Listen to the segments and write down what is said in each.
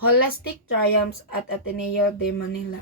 Holistic Triumphs at Ateneo de Manila.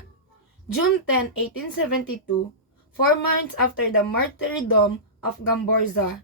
June 10, 1872, 4 months after the martyrdom of Gamborza,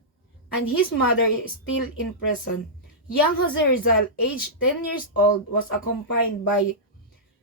and his mother is still in prison. Young Jose Rizal, aged 10 years old, was accompanied by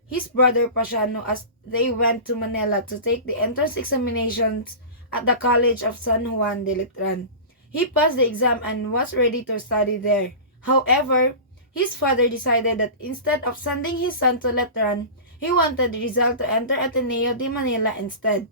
his brother Pasiano as they went to Manila to take the entrance examinations at the College of San Juan de Letran. He passed the exam and was ready to study there. However, his father decided that instead of sending his son to Letran, he wanted Rizal to enter Ateneo de Manila instead.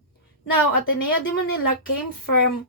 Now, Ateneo de Manila came from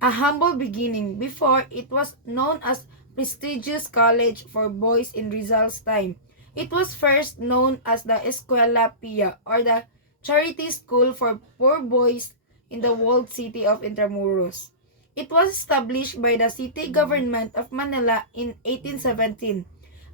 a humble beginning before it was known as prestigious college for boys in Rizal's time. It was first known as the Escuela Pia or the charity school for poor boys in the walled city of Intramuros. It was established by the city government of Manila in 1817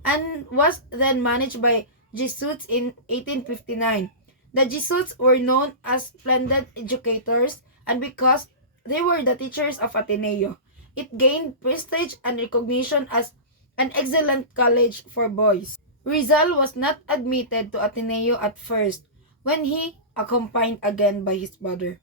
and was then managed by Jesuits in 1859. The Jesuits were known as splendid educators, and because they were the teachers of Ateneo, it gained prestige and recognition as an excellent college for boys. Rizal was not admitted to Ateneo at first when he, accompanied again by his brother,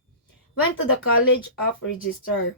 went to the College of Registrar.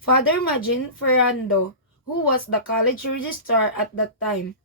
Father Magin Ferrando, who was the college registrar at that time,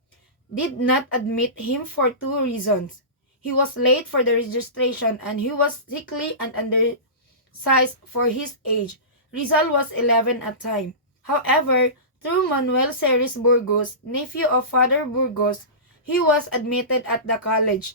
did not admit him for two reasons. He was late for the registration and he was sickly and undersized for his age. Rizal was 11 at the time. However, through Manuel Ceres Burgos, nephew of Father Burgos, he was admitted at the college.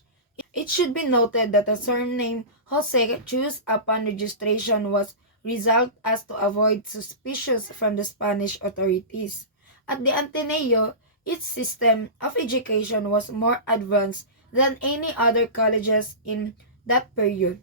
It should be noted that the surname Jose chosen upon registration was result as to avoid suspicions from the Spanish authorities. At the Ateneo, its system of education was more advanced than any other colleges in that period.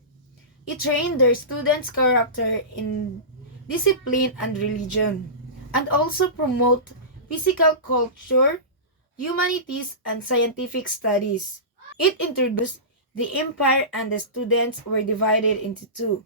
It trained their students' character in discipline and religion, and also promote physical culture, humanities, and scientific studies. It introduced the empire, and the students were divided into two.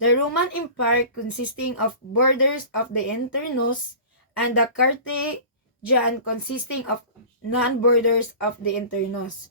The Roman Empire, consisting of borders of the Internos, and the Carthaginian, consisting of non-borders of the Internos.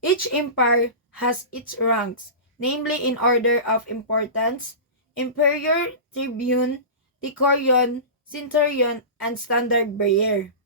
Each empire has its ranks, namely in order of importance: Emperor, Tribune, Decurion, Centurion, and Standard Bearer.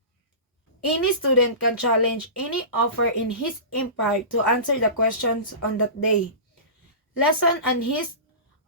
Any student can challenge any offer in his empire to answer the questions on that day. Lesson and his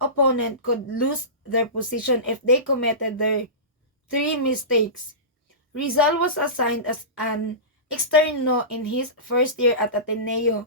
opponent could lose their position if they committed their three mistakes. Rizal was assigned as an externo in his first year at Ateneo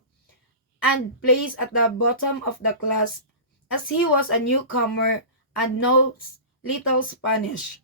and placed at the bottom of the class as he was a newcomer and knows little Spanish.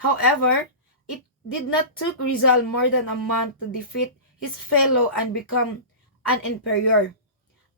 However, it did not take Rizal more than a month to defeat his fellow and become an emperor.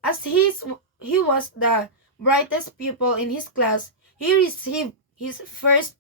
As he was the brightest pupil in his class, he received his first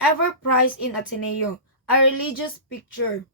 ever prize in Ateneo, a religious picture.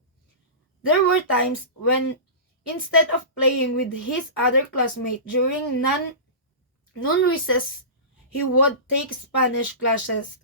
There were times when, instead of playing with his other classmates during noon recess, he would take Spanish classes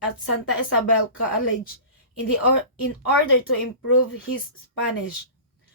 at Santa Isabel College in order to improve his Spanish.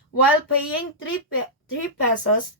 While paying 3 pesos,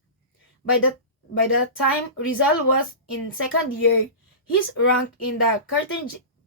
by the time Rizal was in second year, his rank in the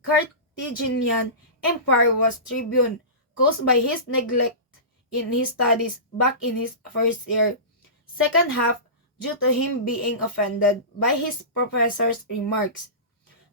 Carthaginian Empire was tribune, caused by his neglect in his studies back in his first year. Second half, due to him being offended by his professor's remarks.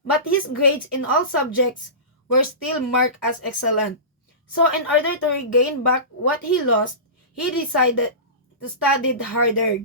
But his grades in all subjects were still marked as excellent. So in order to regain back what he lost, he decided to study harder.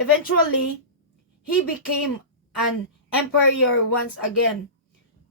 Eventually, he became an emperor once again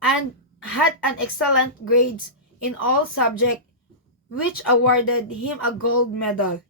and had an excellent grades in all subjects, which awarded him a gold medal.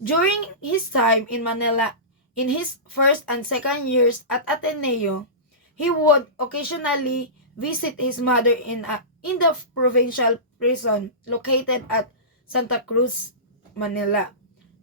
During his time in Manila, in his first and second years at Ateneo, he would occasionally visit his mother in the provincial prison located at Santa Cruz, Manila.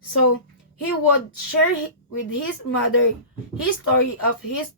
So, he would share with his mother his story of his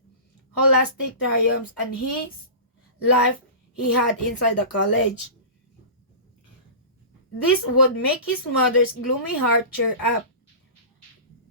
holistic triumphs and his life he had inside the college. This would make his mother's gloomy heart cheer up.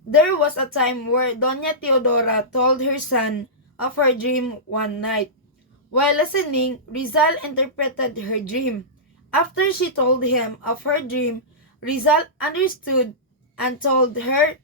There was a time where Doña Teodora told her son of her dream one night. While listening, Rizal interpreted her dream. After she told him of her dream, Rizal understood and told her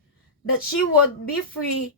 that she would be free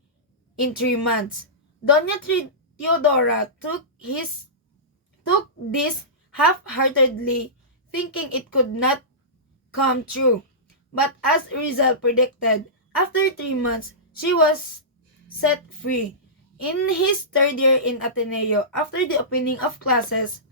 in 3 months. Teodora took this half-heartedly, thinking it could not come true. But as Rizal predicted, after 3 months, she was set free. In his third year in Ateneo, after the opening of classes,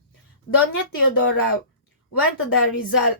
Doña Teodora went to the Rizal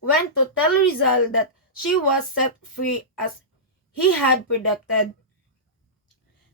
went to tell Rizal that she was set free as he had predicted.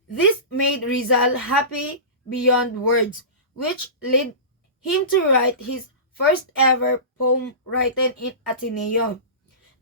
This made Rizal happy beyond words, which led him to write his first ever poem written in Ateneo,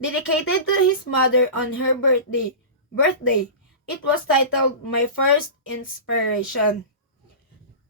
dedicated to his mother on her birthday. It was titled My First Inspiration.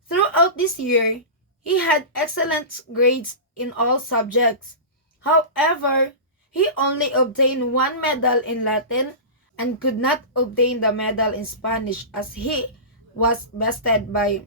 Throughout this year, he had excellent grades in all subjects. However, he only obtained one medal in Latin and could not obtain the medal in Spanish as he was bested by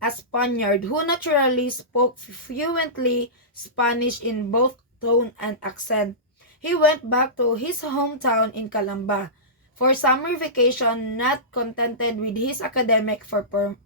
a Spaniard who naturally spoke fluently Spanish in both tone and accent. He went back to his hometown in Calamba for summer vacation, not contented with his academic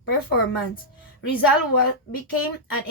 performance. Became an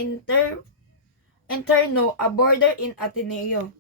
interno, a boarder in Ateneo.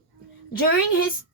During his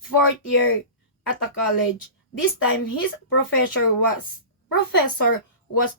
fourth year at a college, this time his professor was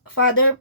Father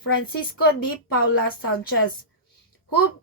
Francisco de Paula Sanchez, who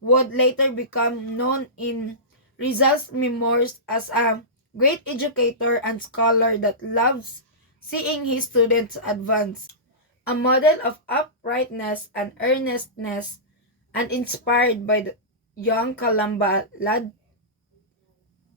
would later become known in Rizal's memoirs as a great educator and scholar that loves seeing his students advance. A model of uprightness and earnestness, and inspired by the young Calamba lad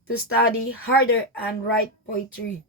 to study harder and write poetry.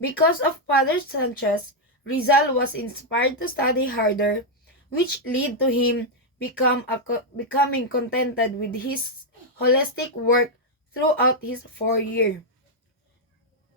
Because of Father Sanchez, Rizal was inspired to study harder, which led to him becoming contented with his holistic work throughout his 4 year,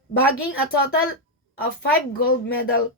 bagging a total of 5 gold medals,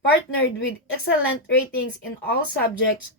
partnered with excellent ratings in all subjects,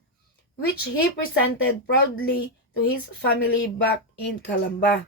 which he presented proudly to his family back in Calamba.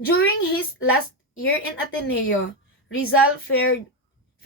During his last year in Ateneo, Rizal fared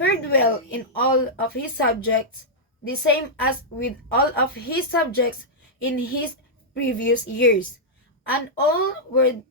well in all of his subjects, the same as with all of his subjects in his previous years, and all were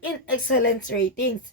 in excellent ratings.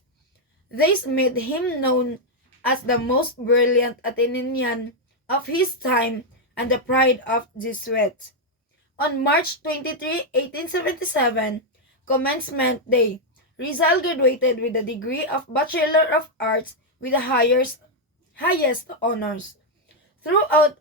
This made him known as the most brilliant Athenian of his time and the pride of Jesuits. On March 23, 1877, commencement day, Rizal graduated with the degree of Bachelor of Arts with the highest honors. Throughout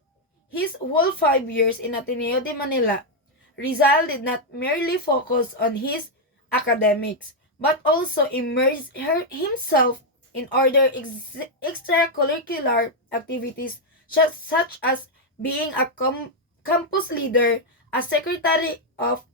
his whole 5 years in Ateneo de Manila, Rizal did not merely focus on his academics, but also immersed himself in other extracurricular activities such as being a campus leader, a secretary of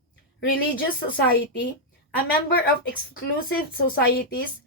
religious society, a member of exclusive societies,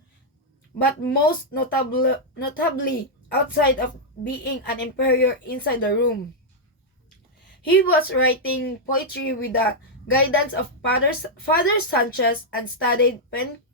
but most notably outside of being an emperor inside the room. He was writing poetry with the guidance of Father Sanchez and studied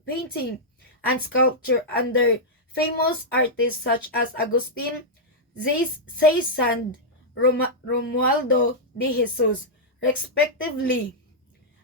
painting and sculpture under famous artists such as Agustin Ceysand, Romualdo de Jesus, respectively.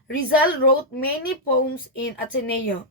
Rizal wrote many poems in Ateneo.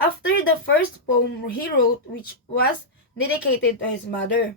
After the first poem he wrote, which was dedicated to his mother,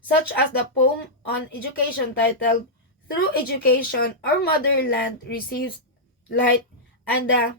such as the poem on education titled Through Education Our Motherland Receives Light, and the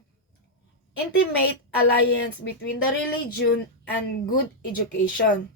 intimate alliance between the religion and good education.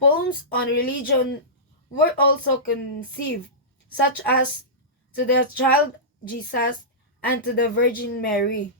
Poems on religion were also conceived, such as To the Child Jesus and To the Virgin Mary.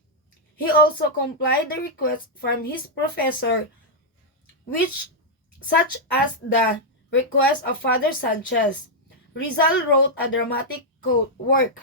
He also complied the request from his professor, which such as the request of Father Sanchez. Rizal wrote a dramatic work,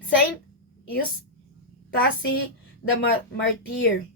Saint Eustace the Martyr,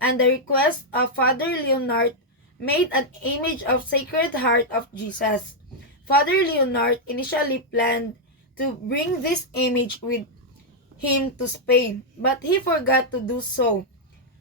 and the request of Father Leonard made an image of Sacred Heart of Jesus. Father Leonard initially planned to bring this image with him to Spain, but he forgot to do so.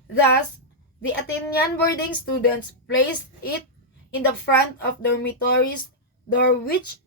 Thus, the Athenian boarding students placed it in the front of dormitories door, which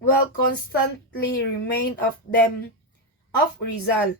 will constantly remain of them of Rizal,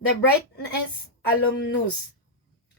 the brightness alumnus.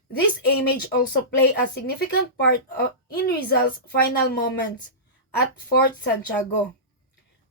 This image also played a significant part in Rizal's final moments at Fort Santiago.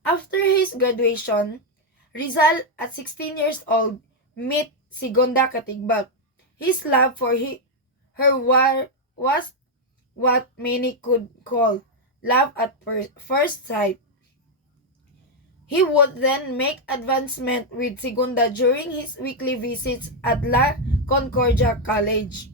After his graduation, Rizal, at 16 years old, met Segunda Katigbak. His love for her was what many could call love at first sight. He would then make advancement with Segunda during his weekly visits at La Concordia College,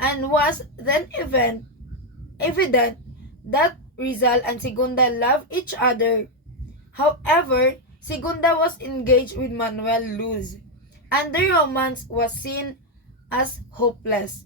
and was then evident that Rizal and Segunda loved each other. However, Segunda was engaged with Manuel Luz, and their romance was seen as hopeless.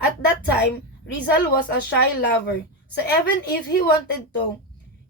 At that time, Rizal was a shy lover, so even if he wanted to,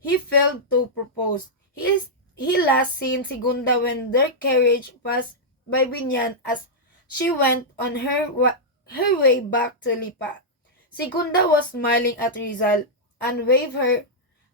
he failed to propose. He last seen Segunda when their carriage passed by Binyan as she went on her way back to Lipa. Segunda was smiling at Rizal and waved her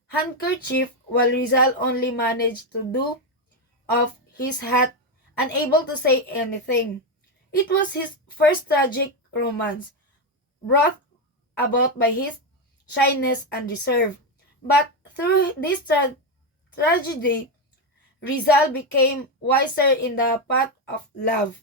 handkerchief while Rizal only managed to do off his hat, unable to say anything. It was his first tragic romance, brought about by his shyness and reserve. But through this tragedy, Rizal became wiser in the path of love.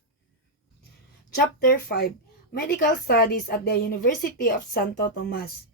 Chapter 5: Medical Studies at the University of Santo Tomas.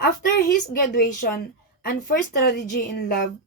After his graduation and first strategy in love,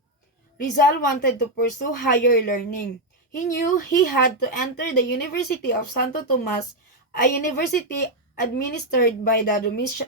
Rizal wanted to pursue higher learning. He knew he had to enter the University of Santo Tomas, a university administered by the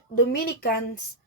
Dominicans,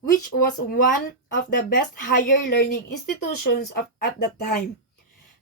which was one of the best higher learning institutions at the time.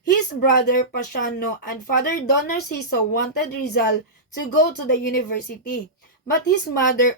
His brother Pasiano and Father Don Narciso wanted Rizal to go to the university, but his mother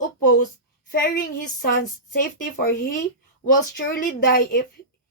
opposed, fearing his son's safety, for he will surely die if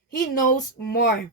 he knows more.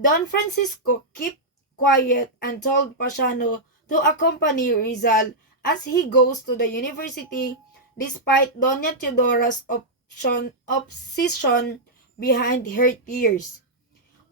Don Francisco kept quiet and told Pasiano to accompany Rizal as he goes to the university, despite Doña Teodora's opposition behind her tears.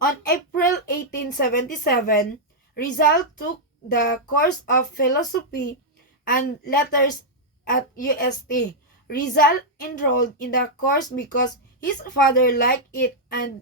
On April 1877, Rizal took the course of philosophy and letters at UST. Rizal enrolled in the course because his father liked it, and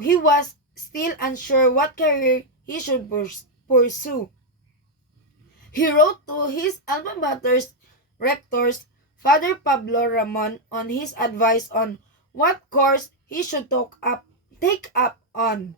he was still unsure what career he should pursue. He wrote to his alma mater's rectors, Father Pablo Ramon, on his advice on what course he should take up on.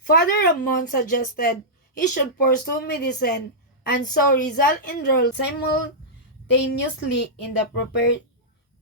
Father Ramon suggested he should pursue medicine, and so Rizal enrolled simultaneously in the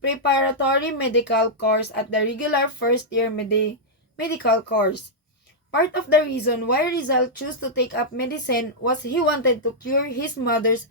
preparatory medical course at the regular first-year medical course. Part of the reason why Rizal chose to take up medicine was he wanted to cure his mother's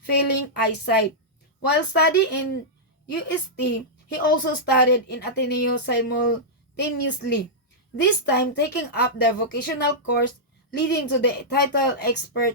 failing eyesight. While studying in UST, he also studied in Ateneo simultaneously, this time taking up the vocational course leading to the title expert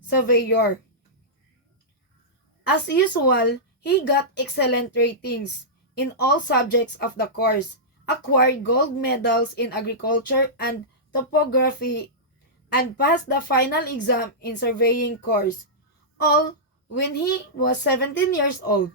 surveyor. As usual, he got excellent ratings in all subjects of the course, acquired gold medals in agriculture and topography, and passed the final exam in surveying course, all when he was 17 years old.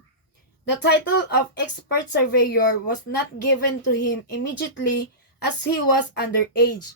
The title of expert surveyor was not given to him immediately as he was underage.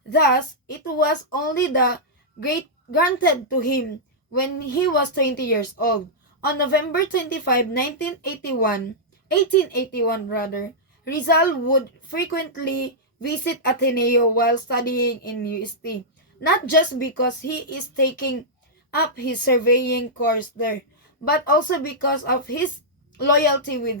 Thus, it was only the great granted to him when he was 20 years old. On November 25, 1881 rather, Rizal would frequently visit Ateneo while studying in UST, not just because he is taking up his surveying course there, but also because of his loyalty with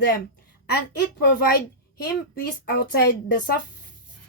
them, and it provided him peace outside the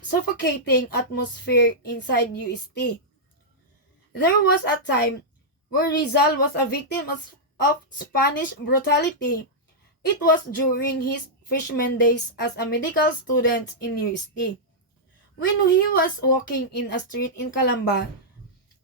suffocating atmosphere inside UST. There was a time where Rizal was a victim of Spanish brutality. It was during his freshman days as a medical student in UST. When he was walking in a street in Calamba,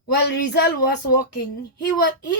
while Rizal was walking, he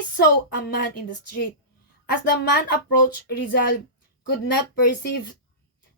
saw a man in the street. As the man approached, Rizal could not perceive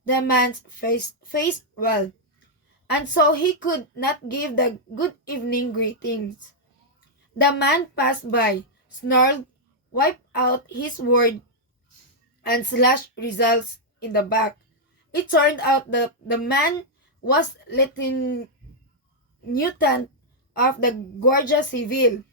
the man's face well, and so he could not give the good evening greetings. The man passed by, snarled, wiped out his word, and slashed Rizal's in the back. It turned out that the man was Lieutenant of the Guardia Civil.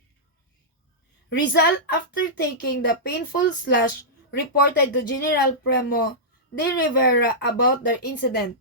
Rizal, after taking the painful slash, reported to General Primo de Rivera about the incident.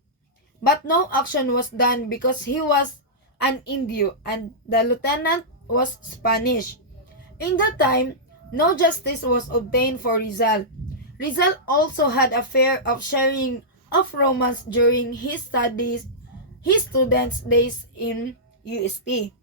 But no action was done because he was an Indio and the lieutenant was Spanish. In that time, no justice was obtained for Rizal. Rizal also had a fear of sharing of romance during his students' days in UST.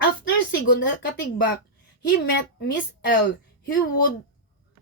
After Segunda Katigbak, he met Miss L, who would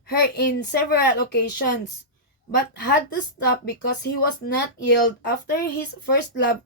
her in several occasions, but had to stop because he was not yield after his first love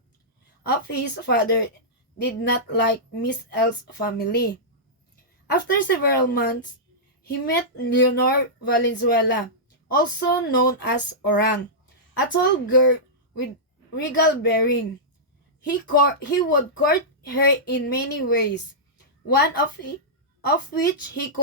of his father did not like Miss L's family. After several months, he met Leonor Valenzuela, also known as Orang, a tall girl with regal bearing. He would court her in many ways, of which he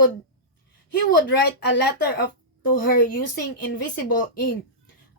would write a letter to her using invisible ink,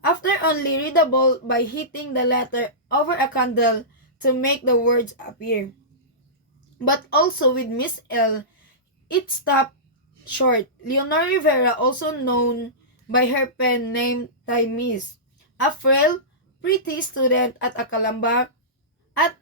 after only readable by hitting the letter over a candle to make the words appear. But also with Miss L, it stopped short. Leonor Rivera, also known by her pen name Timis, a frail, pretty student at Akalambak at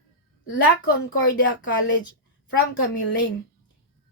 La Concordia College from Camiling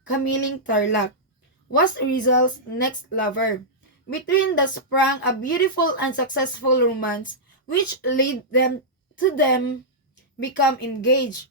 Tarlac, was Rizal's next lover. Between them sprang a beautiful and successful romance which led them to them become engaged.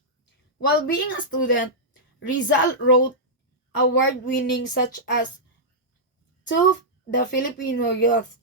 While being a student, Rizal wrote award-winning such as To the Filipino Youth,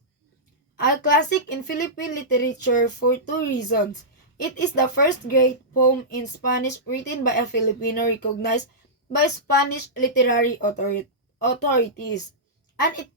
a classic in Philippine literature for two reasons. It is the first great poem in Spanish written by a Filipino recognized by Spanish literary authorities, and it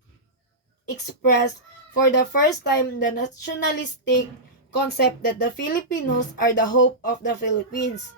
expressed for the first time the nationalistic concept that the Filipinos are the hope of the Philippines,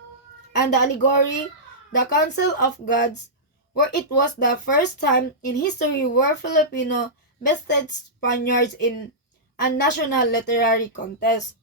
and the allegory, the Council of Gods, where it was the first time in history where Filipino bested Spaniards in a national literary contest.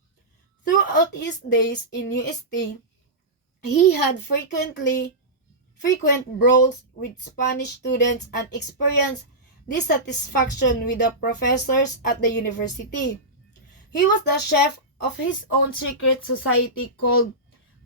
Throughout his days in UST, he had frequent brawls with Spanish students and experienced dissatisfaction with the professors at the university. He was the chef of his own secret society called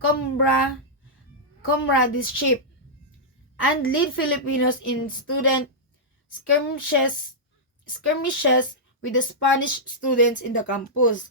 Combra Comradeship and lead Filipinos in student skirmishes skirmishes with the Spanish students in the campus.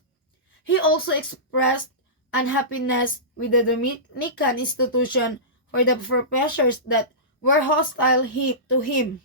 He also expressed unhappiness with the Dominican institution for the professors that were hostile to him.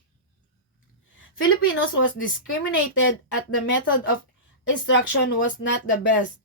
Filipinos was discriminated at the method of instruction was not the best.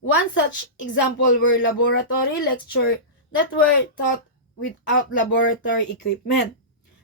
One such example were laboratory lectures that were taught without laboratory equipment.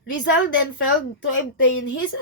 Rizal then failed to obtain his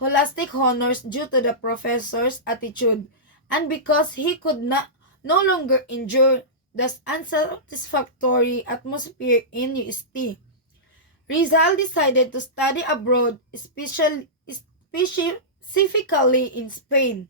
holistic honors due to the professor's attitude and because he could no longer endure the unsatisfactory atmosphere in UST. Rizal decided to study abroad, specifically in Spain.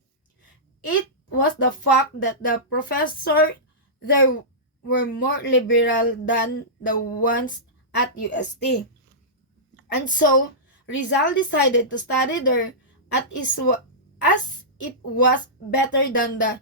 It was the fact that the professors there were more liberal than the ones at UST. And so, Rizal decided to study there as it was better than the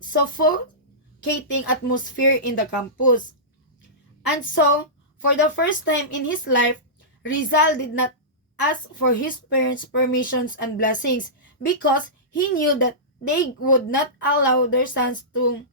suffocating atmosphere in the campus. And so, for the first time in his life, Rizal did not ask for his parents' permissions and blessings because he knew that they would not allow their sons to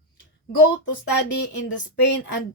go to study in the Spain and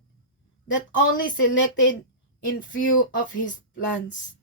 that only selected in view of his plans.